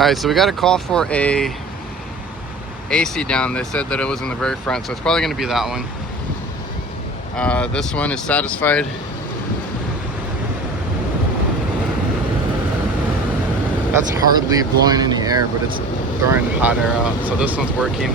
Alright, so we got a call for a AC down. They said that it was in the very front, so it's probably going to be that one. This one is satisfied. That's hardly blowing any air, but it's throwing hot air out. So this one's working.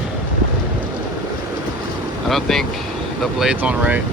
I don't think the blade's on right,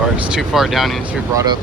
or it's too far down and needs to be brought up.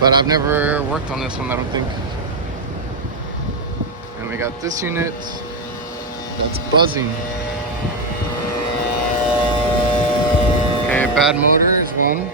But I've never worked on this one, I don't think. And we got this unit that's buzzing. Okay, bad motor is one.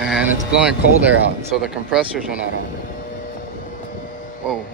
And it's blowing cold air out, so the compressors are not on. Whoa.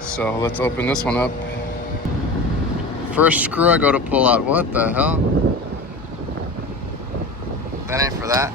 So let's open this one up. First screw I go to pull out. What the hell? That ain't for that.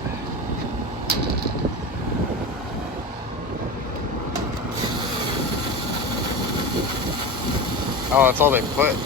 Oh, that's all they put.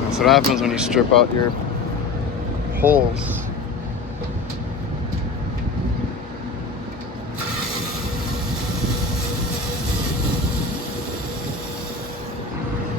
That's what happens when you strip out your holes.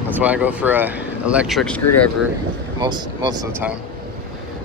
That's why I go for a electric screwdriver most of the time.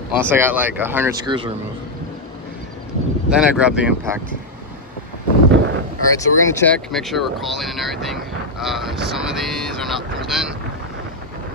Unless I got like 100 screws removed. Then I grab the impact. Alright, so we're gonna check, make sure we're calling and everything. Some of these are not pulled in.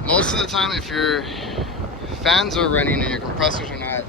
Most of the time, if your fans are running and your compressors are not,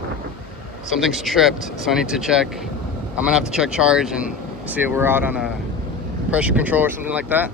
something's tripped, so I need to check. I'm gonna have to check charge and see if we're out on a pressure control or something like that.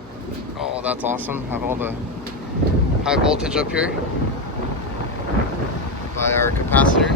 Oh, that's awesome. Have all the high voltage up here by our capacitor.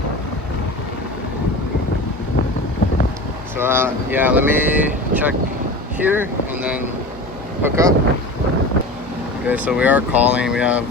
So yeah, let me check here and then hook up. Okay, so we are calling. We have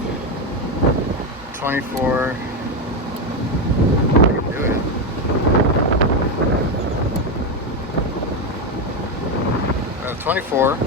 24. We can do it. We have 24.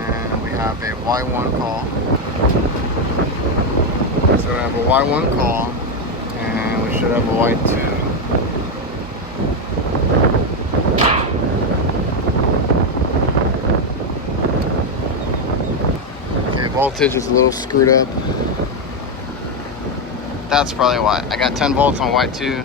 And then we have a Y1 call. So we have a Y1 call, and we should have a Y2. Okay, voltage is a little screwed up. That's probably why. I got 10 volts on Y2.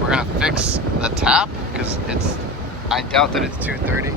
We're gonna fix the tap because I doubt that it's 230.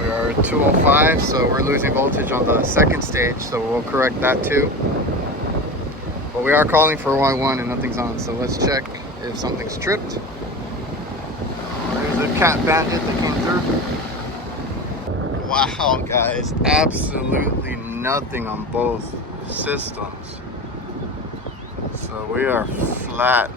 We are 205, so we're losing voltage on the second stage, so we'll correct that too. But we are calling for Y1 and nothing's on, so let's check if something's tripped. There's a cat bandit that came through. Wow, guys, absolutely nothing on both systems. So we are flat.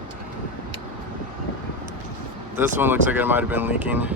This one looks like it might have been leaking,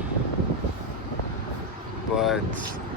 but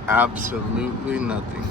absolutely nothing.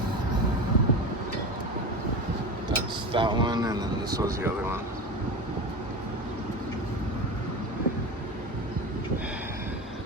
That's that one, and then this was the other one.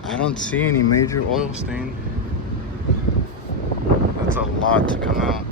I don't see any major oil stain. That's a lot to come out.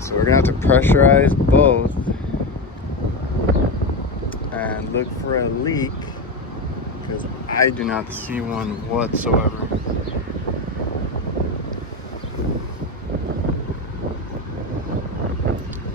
So we're gonna have to pressurize both and look for a leak, because I do not see one whatsoever.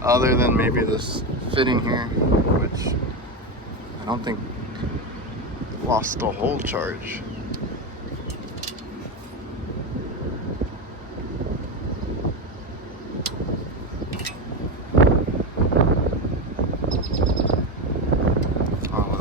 Other than maybe this fitting here, which I don't think lost the whole charge. Oh,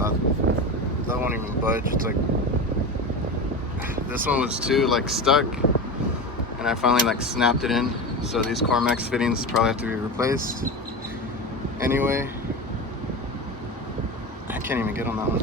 that won't even budge. It's like this one was too like stuck, and I finally like snapped it in. So these Cormex fittings probably have to be replaced. Anyway, I can't even get on that one.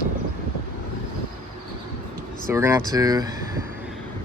So we're gonna have to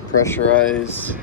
pressurize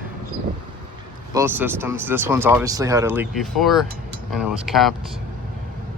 both systems. This one's obviously had a leak before and it was capped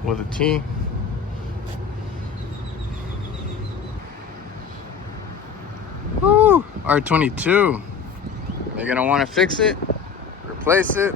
with a T. Woo! R22. You're gonna want to fix it, replace it.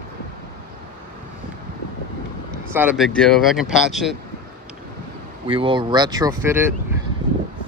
It's not a big deal. If I can patch it, we will retrofit it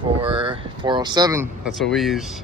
for 407. That's what we use.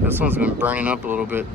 This one's been burning up a little bit.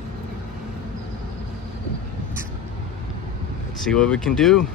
Let's see what we can do.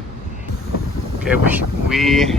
Okay, we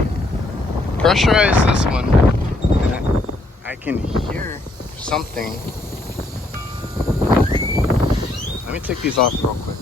pressurized this one. And I can hear something. Let me take these off real quick.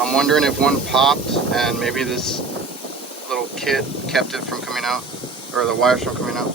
I'm wondering if one popped and maybe this little kit kept it from coming out, or the wires from coming out.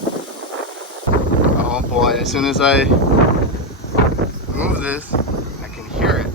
Oh boy, as soon as I move this, I can hear it.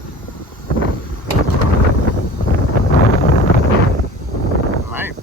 Might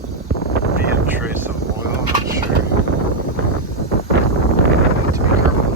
be a trace of oil, I'm not sure. Have to be careful.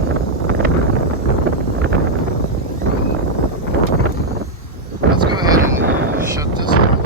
Let's go ahead and shut this off.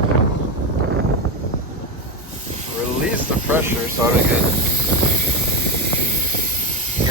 Release the pressure so I don't get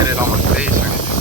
it on my face or anything.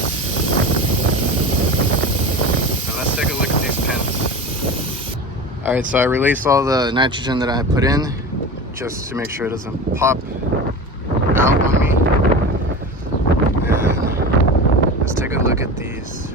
And let's take a look at these pins. Alright, so I released all the nitrogen that I had put in just to make sure it doesn't pop out on me. And let's take a look at these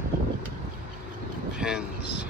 pins.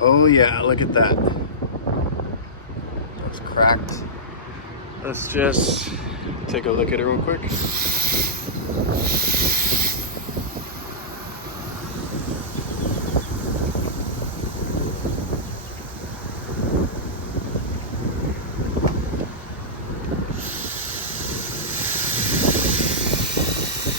Oh yeah, look at that. That's cracked. Let's just take a look at it real quick. It's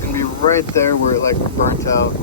gonna be right there where it like burnt out.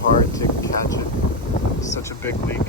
Hard to catch it. It's such a big leak.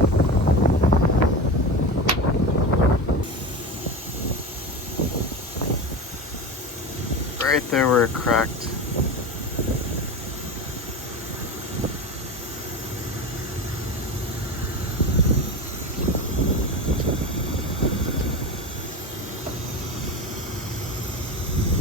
Right there where it cracked.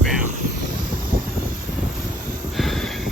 Bam.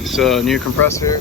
So new compressor.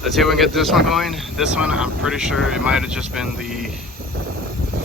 Let's see if we can get this one going. This one, I'm pretty sure it might have just been the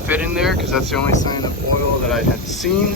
fit in there because that's the only sign of oil that I had seen.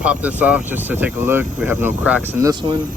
Pop this off just to take a look. We have no cracks in this one.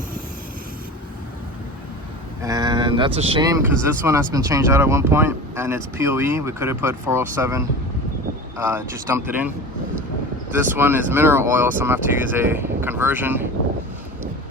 And that's a shame because this one has been changed out at one point and it's POE. We could have put 407, just dumped it in. This one is mineral oil, so I'm gonna have to use a conversion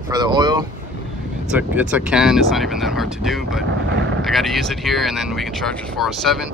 for the oil. It's a can, it's not even that hard to do, but I got to use it here and then we can charge with 407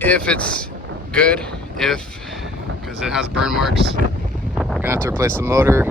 if it's good, because it has burn marks. Gonna have to replace the motor,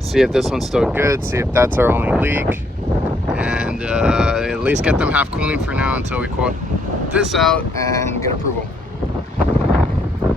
see if this one's still good, see if that's our only leak, and at least get them half cooling for now until we quote this out and get approval.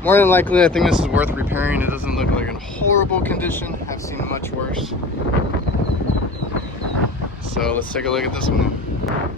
More than likely, I think this is worth repairing. It doesn't look like in horrible condition. I've seen much worse. So let's take a look at this one.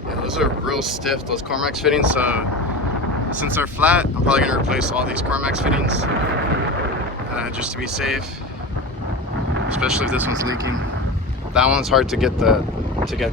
Yeah, those are real stiff, those Cormax fittings. So since they're flat, I'm probably gonna replace all these Cormax fittings just to be safe, especially if this one's leaking. That one's hard to get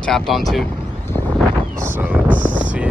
tapped onto. So let's see.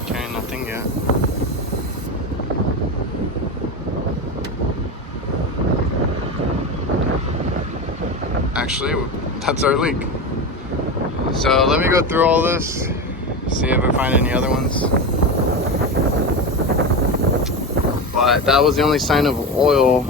Okay, nothing yet. Actually, that's our leak. So let me go through all this, see if I find any other ones. But that was the only sign of oil.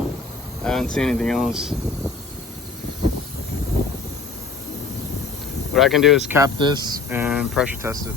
I haven't seen anything else. What I can do is cap this and pressure test it.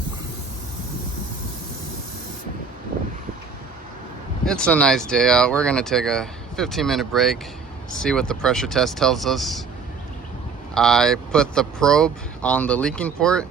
It's a nice day out. We're gonna take a 15-minute break, see what the pressure test tells us. I put the probe on the leaking port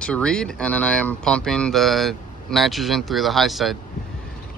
to read, and then I am pumping the nitrogen through the high side.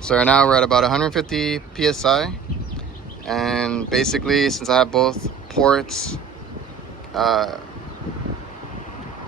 So right now we're at about 150 psi, and basically since I have both ports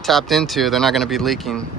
tapped into, they're not going to be leaking.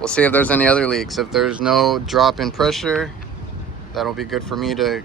We'll see if there's any other leaks. If there's no drop in pressure, that'll be good for me to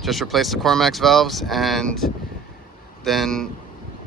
just replace the Cormax valves and then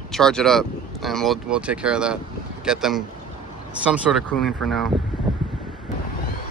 charge it up, and we'll take care of that. Get them some sort of cooling for now.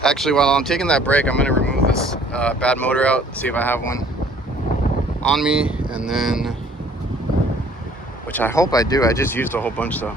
Actually, while I'm taking that break, I'm going to remove this bad motor out, see if I have one on me, and then, which I hope I do. I just used a whole bunch though.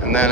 And then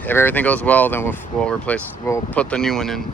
if everything goes well, then we'll put the new one in.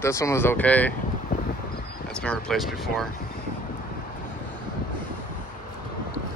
This one was okay. It's been replaced before.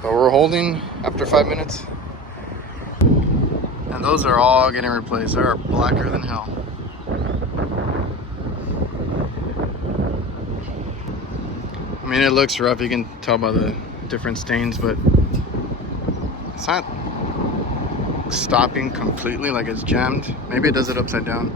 But we're holding after 5 minutes. And those are all getting replaced. They are blacker than hell. I mean, it looks rough. You can tell by the different stains, but it's not stopping completely, like it's jammed. Maybe it does it upside down.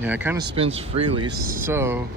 Yeah, it kind of spins freely, so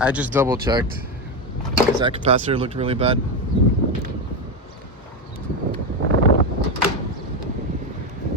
I just double checked because that capacitor looked really bad.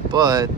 But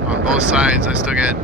on both sides, I still get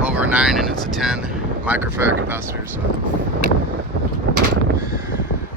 over 9, and it's a 10 microfarad capacitor. So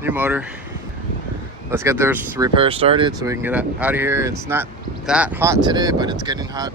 new motor. Let's get this repair started so we can get out of here. It's not that hot today, but it's getting hot.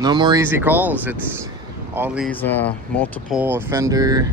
No more easy calls. It's all these multiple offender,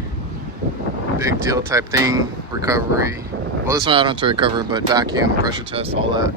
big deal type thing, recovery. Well, this one I don't have to recover, but vacuum, pressure test, all that.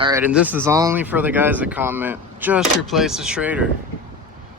All right, and this is only for the guys that comment, just replace the Schrader.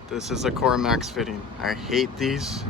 This is a Cormax fitting. I hate these.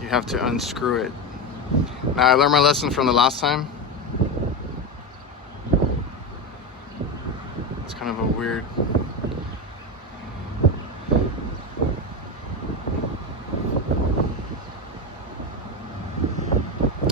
You have to unscrew it. Now, I learned my lesson from the last time. It's kind of a weird...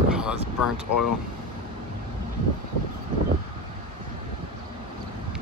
Oh, that's burnt oil.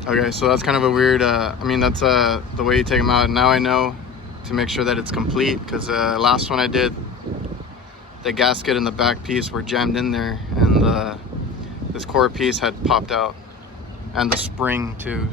Okay, so that's kind of a weird, I mean, that's the way you take them out. And now I know to make sure that it's complete, because last one I did, the gasket and the back piece were jammed in there, and this core piece had popped out, and the spring too.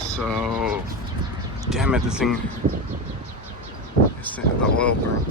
So damn it, this thing, the oil burnt.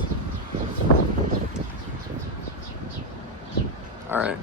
All right.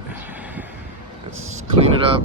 Let's clean it up.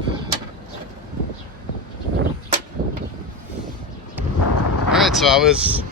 Alright, so I was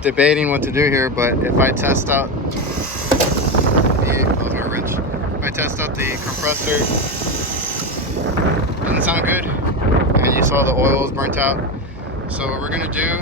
debating what to do here, but if I test out the compressor, doesn't sound good, and you saw the oil is burnt out. So what we're gonna do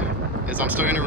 is I'm still gonna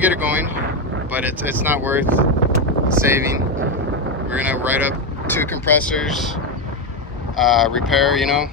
get it going, but it's not worth saving. We're gonna write up 2 compressors, repair, you know.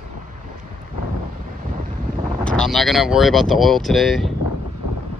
I'm not gonna worry about the oil today.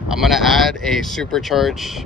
I'm gonna add a supercharged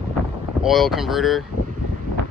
oil converter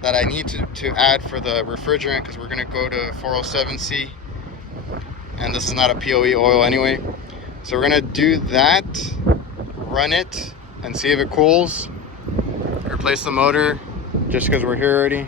that I need to add for the refrigerant, because we're gonna go to 407C, and this is not a POE oil anyway. So we're gonna do that, run it, and see if it cools. Replace the motor, just because we're here already.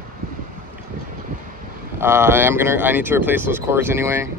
I need to replace those cores anyway,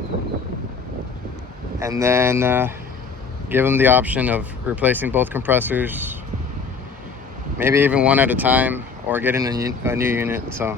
and then give them the option of replacing both compressors, maybe even one at a time, or getting a new unit. So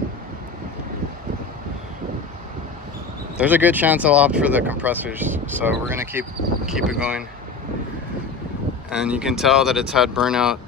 there's a good chance I'll opt for the compressors. So we're gonna keep it going. And you can tell that it's had burnout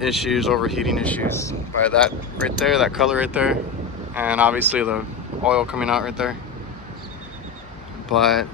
issues, overheating issues by that right there, that color right there, and obviously the oil coming out right there. But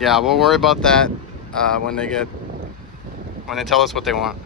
yeah, we'll worry about that when they tell us what they want.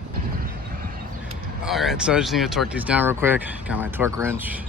All right, so I just need to torque these down real quick. Got my torque wrench.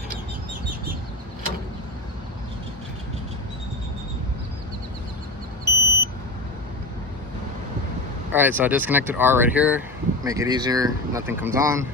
All right, so I disconnected R right here, make it easier, nothing comes on.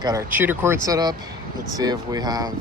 Got our cheater cord set up. Let's see if we have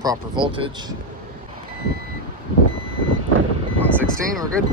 proper voltage. 116, we're good.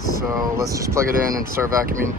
So let's just plug it in and start vacuuming.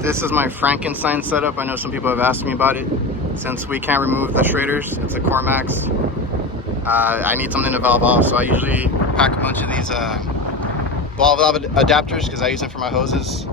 This is my Frankenstein setup. I know some people have asked me about it. Since we can't remove the shraders, it's a Core Max. I need something to valve off, so I usually pack a bunch of these valve adapters because I use them for my hoses,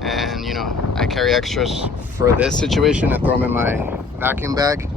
and you know, I carry extras for this situation and throw them in my vacuum bag.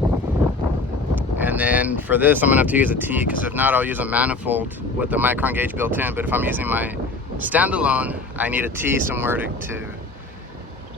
And then for this, I'm gonna have to use a T, because if not, I'll use a manifold with the micron gauge built in. But if I'm using my standalone, I need a T somewhere to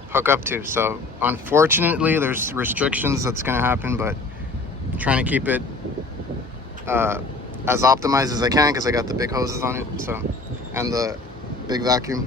hook up to. So unfortunately, there's restrictions that's gonna happen, but I'm trying to keep it as optimized as I can, because I got the big hoses on it, so, and the big vacuum,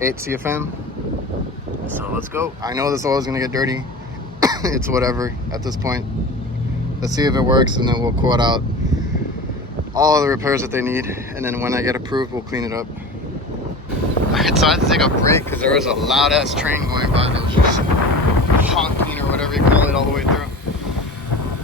8 CFM. So let's go. I know this oil is gonna get dirty. It's whatever at this point. Let's see if it works, and then we'll quote out all the repairs that they need, and then when I get approved, we'll clean it up. Alright, so I had to take a break because there was a loud ass train going by that was just honking or whatever you call it all the way through.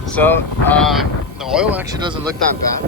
So the oil actually doesn't look that bad,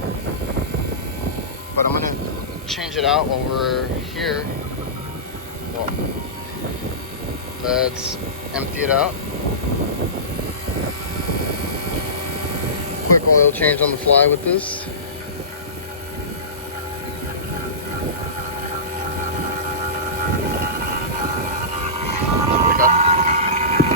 but I'm gonna change it out while we're here. Well, let's empty it out. Quick oil change on the fly with this.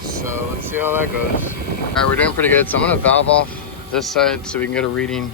So let's see how that goes. All right, we're doing pretty good. So I'm gonna valve off this side so we can get a reading.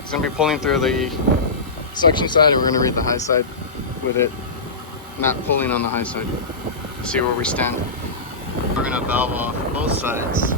It's gonna be pulling through the suction side, and we're gonna read the high side with it not pulling on the high side. See where we stand. We're gonna valve off both sides,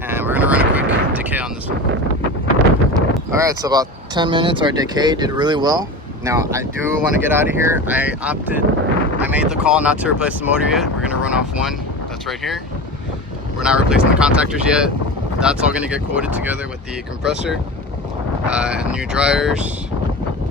and we're gonna run a quick decay on this one. All right, so about 10 minutes, our decay did really well. Now I do want to get out of here. I made the call not to replace the motor yet. We're gonna run off one that's right here. We're not replacing the contactors yet. That's all gonna get quoted together with the compressor. New dryers,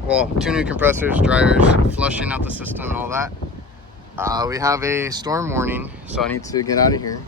well, 2 new compressors, dryers, flushing out the system and all that. We have a storm warning, so I need to get out of here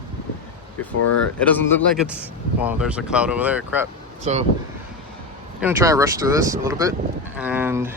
before it doesn't look like it's, well, there's a cloud over there, crap. So I'm gonna try and rush through this a little bit, and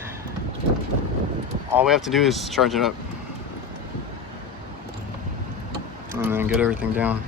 all we have to do is charge it up and then get everything down.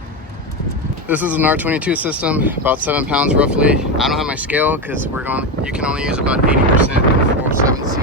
This is an R22 system, about 7 pounds roughly. I don't have my scale because you can only use about 80% of 407C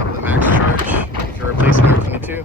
of the max charge if you're replacing R22.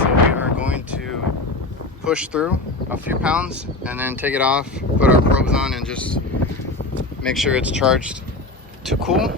So we are going to push through a few pounds and then take it off, put our probes on, and just make sure it's charged to cool.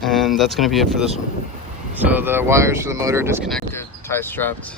And that's gonna be it for this one. So the wires for the motor disconnected, tie strapped.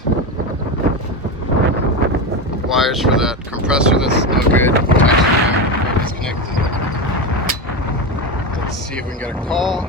Wires for that compressor, that's no good, disconnected. Let's see if we can get a call.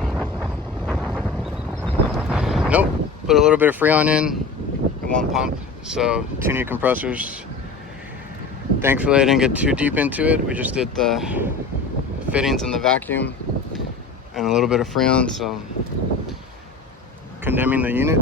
Nope, put a little bit of Freon in, it won't pump. So 2 new compressors. Thankfully I didn't get too deep into it. We just did the fittings in the vacuum and a little bit of Freon, so condemning the unit,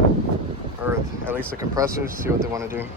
or at least the compressors, see what they want to do.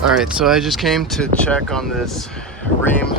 All right, so I just came to check on this ream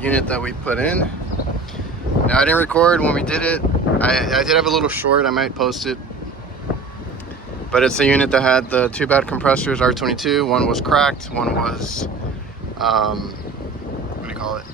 unit that we put in. Now, I didn't record when we did it. I did have a little short, I might post it. But it's a unit that had the two bad compressors, R22. One was cracked, one was, what do you call it?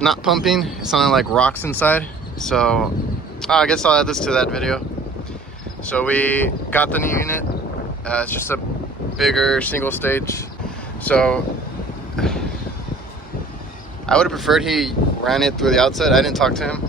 Not pumping. It sounded like rocks inside. So, I guess I'll add this to that video. So we got the new unit. It's just a bigger single stage. So I would have preferred he ran it through the outside. I didn't talk to him.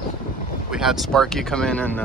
We had Sparky come in and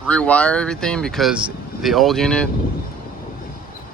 rewire everything because the old unit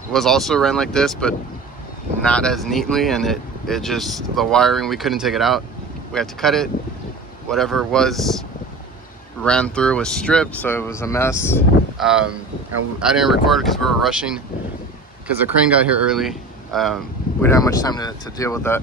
was also ran like this, but not as neatly, and it just, the wiring, we couldn't take it out. We had to cut it. Whatever was ran through was stripped, so it was a mess. And I didn't record it because we were rushing because the crane got here early. We didn't have much time to deal with that.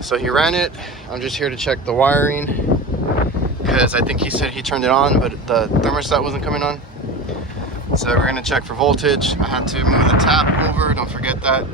So he ran it. I'm just here to check the wiring because I think he said he turned it on, but the thermostat wasn't coming on. So we're gonna check for voltage. I had to move the tap over, don't forget that.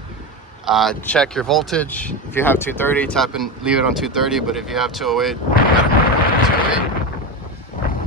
Check your voltage. If you have 230, tap and leave it on 230, but if you have 208, you gotta move it to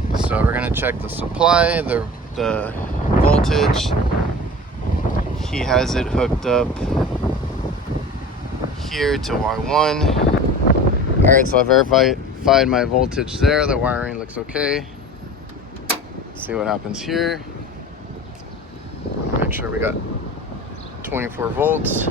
208. So we're gonna check the supply, the voltage. He has it hooked up here to Y1. All right, so I verified my voltage there. The wiring looks okay. Let's see what happens here. Make sure we got 24 volts.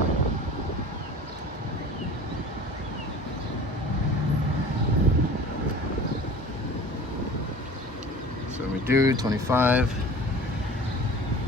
So we do 25.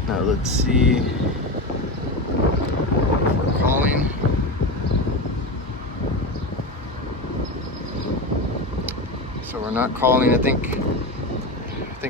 Now let's see if we're calling. So we're not calling. I think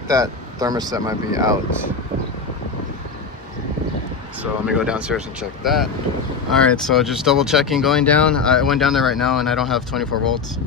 that thermostat might be out. So let me go downstairs and check that. All right, so just double checking going down. I went down there right now and I don't have 24 volts.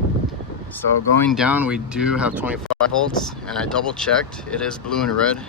So going down, we do have 25 volts, and I double checked. It is blue and red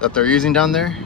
that they're using down there.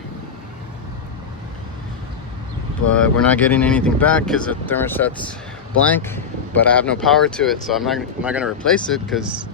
But we're not getting anything back because the thermostat's blank, but I have no power to it, so I'm not gonna replace it because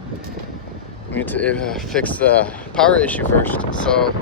we need to fix the power issue first. So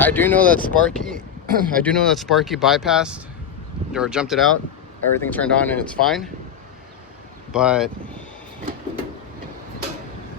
I do know that Sparky bypassed or jumped it out. Everything turned on and it's fine, but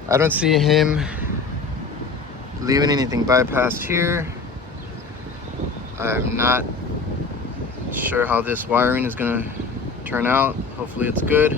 I don't see him leaving anything bypassed here. I'm not sure how this wiring is gonna turn out. Hopefully it's good.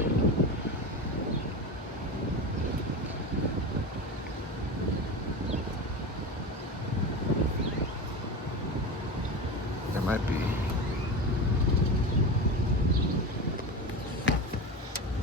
There might be.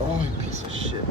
Oh, piece of shit.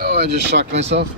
Oh, I just shocked myself.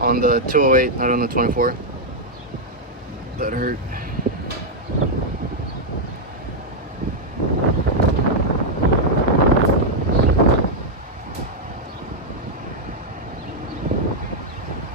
On the 208, not on the 24. That hurt.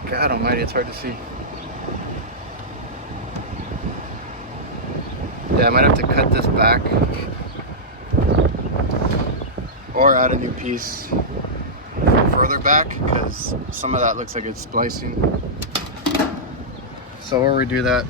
God almighty, it's hard to see. Yeah, I might have to cut this back or add a new piece further back because some of that looks like it's splicing. So we'll redo that.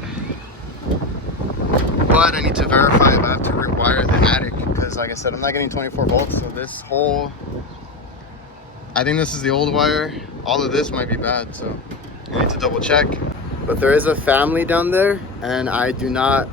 But I need to verify if I have to rewire the attic because, like I said, I'm not getting 24 volts. So this whole, I think this is the old wire. All of this might be bad, so I need to double check. But there is a family down there, and I do not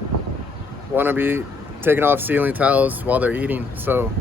want to be taking off ceiling tiles while they're eating. So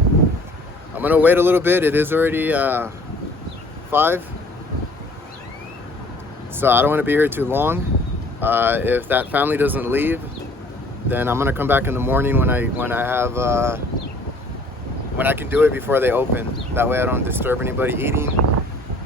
I'm gonna wait a little bit. It is already 5, so I don't want to be here too long. If that family doesn't leave, then I'm gonna come back in the morning when I can do it before they open. That way I don't disturb anybody eating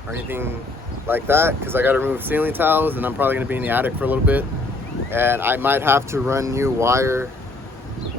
or anything like that, because I got to remove ceiling tiles and I'm probably gonna be in the attic for a little bit, and I might have to run new wire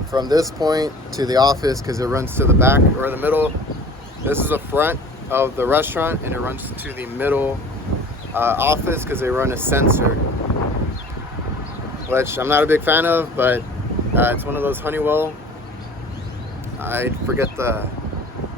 from this point to the office because it runs to the back or the middle. This is the front of the restaurant and it runs to the middle office because they run a sensor, which I'm not a big fan of, but it's one of those Honeywell. I forget the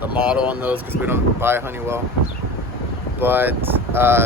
model on those because we don't buy Honeywell. But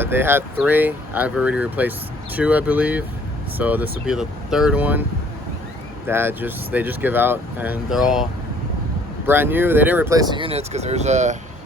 they had 3. I've already replaced 2, I believe. So this will be the 3rd one that they just give out, and they're all brand new. They didn't replace the units because there's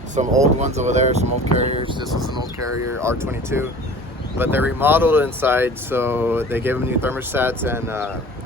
some old ones over there, some old carriers. This was an old carrier, R22, but they remodeled inside, so they gave them new thermostats, and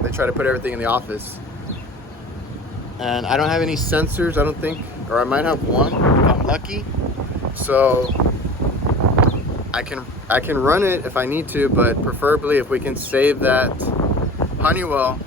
they try to put everything in the office. And I don't have any sensors, I don't think, or I might have one if I'm lucky. So I can run it if I need to, but preferably if we can save that Honeywell,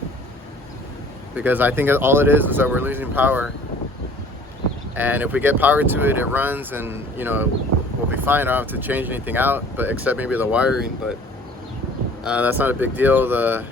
because I think all it is that we're losing power. And if we get power to it, it runs, and you know, we'll be fine. I don't have to change anything out, but except maybe the wiring, but that's not a big deal. The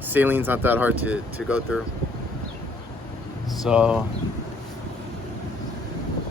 ceiling's not that hard to go through. So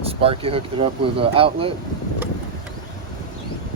Sparky hooked it up with an outlet.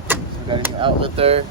So we got an outlet there.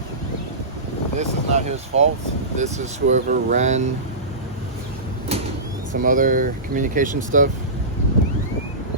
This is not his fault. This is whoever ran some other communication stuff.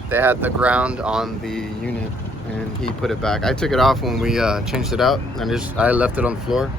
They had the ground on the unit, and he put it back. I took it off when we changed it out, and I left it on the floor.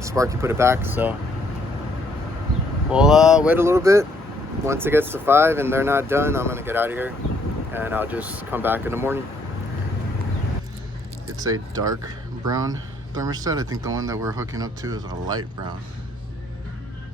Sparky put it back, so we'll wait a little bit. Once it gets to 5 and they're not done, I'm gonna get out of here, and I'll just come back in the morning. It's a dark brown thermostat. I think the one that we're hooking up to is a light brown.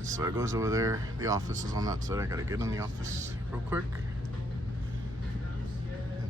So it goes over there. The office is on that side. I gotta get in the office real quick.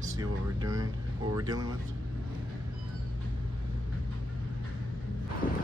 See what we're doing, what we're dealing with.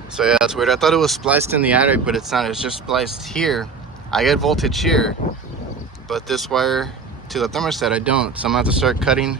So yeah, that's weird. I thought it was spliced in the attic, but it's not. It's just spliced here. I get voltage here, but this wire to the thermostat I don't. So I'm gonna have to start cutting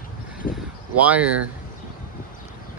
wire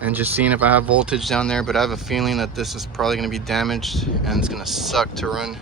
and just seeing if I have voltage down there. But I have a feeling that this is probably gonna be damaged, and it's gonna suck to run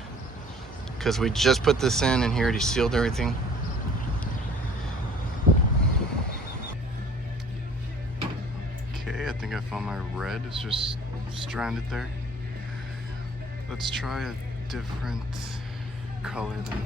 because we just put this in and he already sealed everything. I think I found my red. It's just stranded there. Let's try a different color then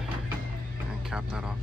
and cap that off.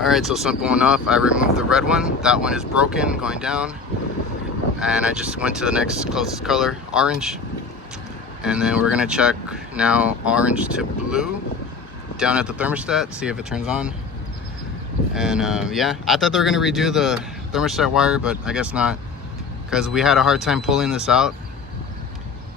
Alright, so something went off. I removed the red one. That one is broken going down. And I just went to the next closest color, orange. And then we're gonna check now orange to blue down at the thermostat, see if it turns on. And yeah, I thought they were gonna redo the thermostat wire, but I guess not, because we had a hard time pulling this out,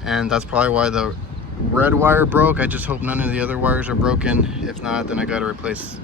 and that's probably why the red wire broke. I just hope none of the other wires are broken. If not, then I got to replace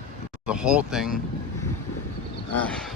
the whole thing.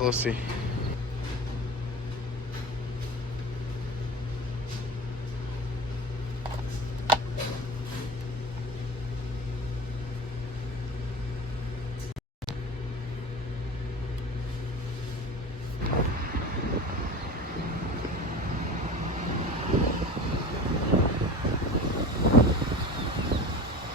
We'll see.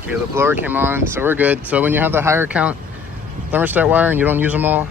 Okay, the blower came on, so we're good. So when you have the higher count thermostat wire and you don't use them all,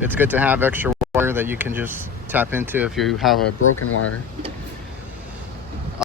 it's good to have extra wire that you can just tap into if you have a broken wire.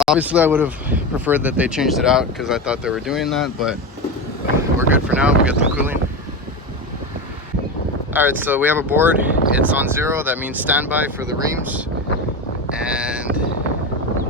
Obviously, I would have preferred that they changed it out because I thought they were doing that, but we're good for now. We got them cooling. All right, so we have a board. It's on 0. That means standby for the reams. And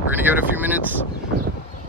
we're gonna give it a few minutes.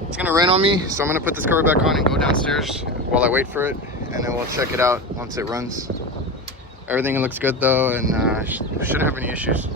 It's gonna rain on me, so I'm gonna put this cover back on and go downstairs while I wait for it, and then we'll check it out once it runs. Everything looks good though, and we shouldn't have any issues.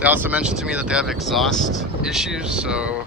They also mentioned to me that they have exhaust issues, so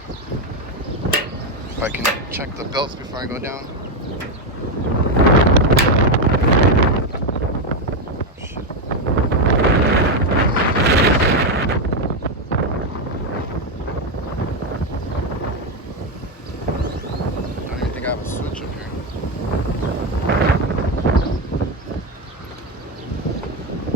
if I can check the belts before I go down.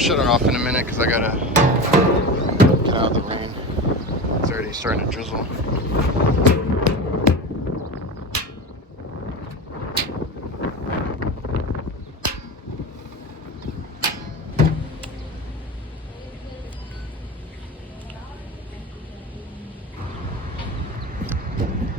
shut it off in a minute because I gotta get out of the rain. It's already starting to drizzle.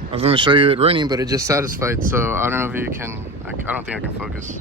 I was going to show you it running, but it just satisfied, so I don't know if you can, I don't think I can focus.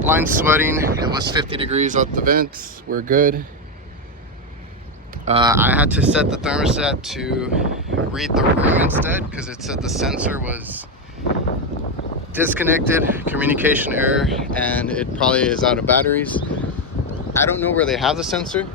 Line's sweating. It was 50 degrees out the vents. We're good. I had to set the thermostat to read the room instead because it said the sensor was disconnected, communication error, and it probably is out of batteries. I don't know where they have the sensor.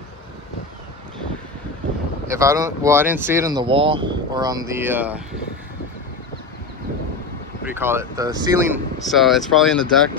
If I don't, well, I didn't see it in the wall or on the what do you call it, the ceiling, so it's probably in the deck,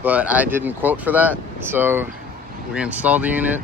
but I didn't quote for that. So we installed the unit,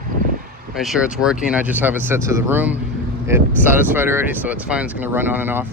make sure it's working. I just have it set to the room. It's satisfied already, so it's fine. It's going to run on and off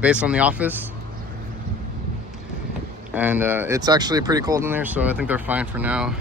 based on the office, and it's actually pretty cold in there, so I think they're fine for now.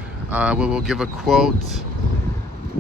We will give a quote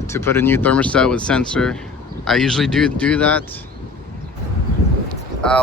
to put a new thermostat with sensor. I usually do that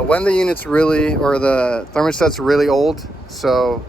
when the unit's really, or the thermostat's really old. So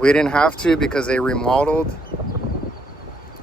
we didn't have to because they remodeled,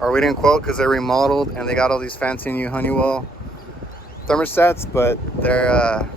or we didn't quote because they remodeled and they got all these fancy new Honeywell thermostats, but their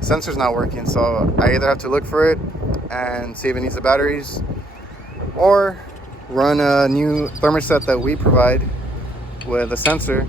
sensor's not working. So I either have to look for it and see if it needs the batteries, or run a new thermostat that we provide with a sensor,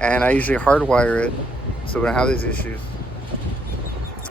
and I usually hardwire it so we don't have these issues.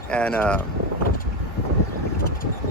And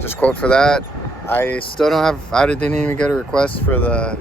just quote for that. I still don't have, I didn't even get a request for the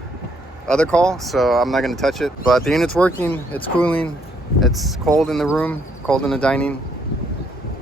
other call, so I'm not going to touch it. But the unit's working, it's cooling, it's cold in the room, cold in the dining,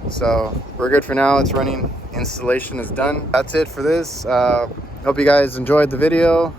so we're good for now. It's running, installation is done. That's it for this. Hope you guys enjoyed the video.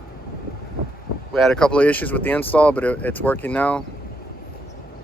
We had a couple of issues with the install, but it's working now.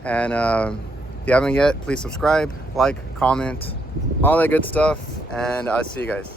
And if you haven't yet, please subscribe, like, comment, all that good stuff, and I'll see you guys.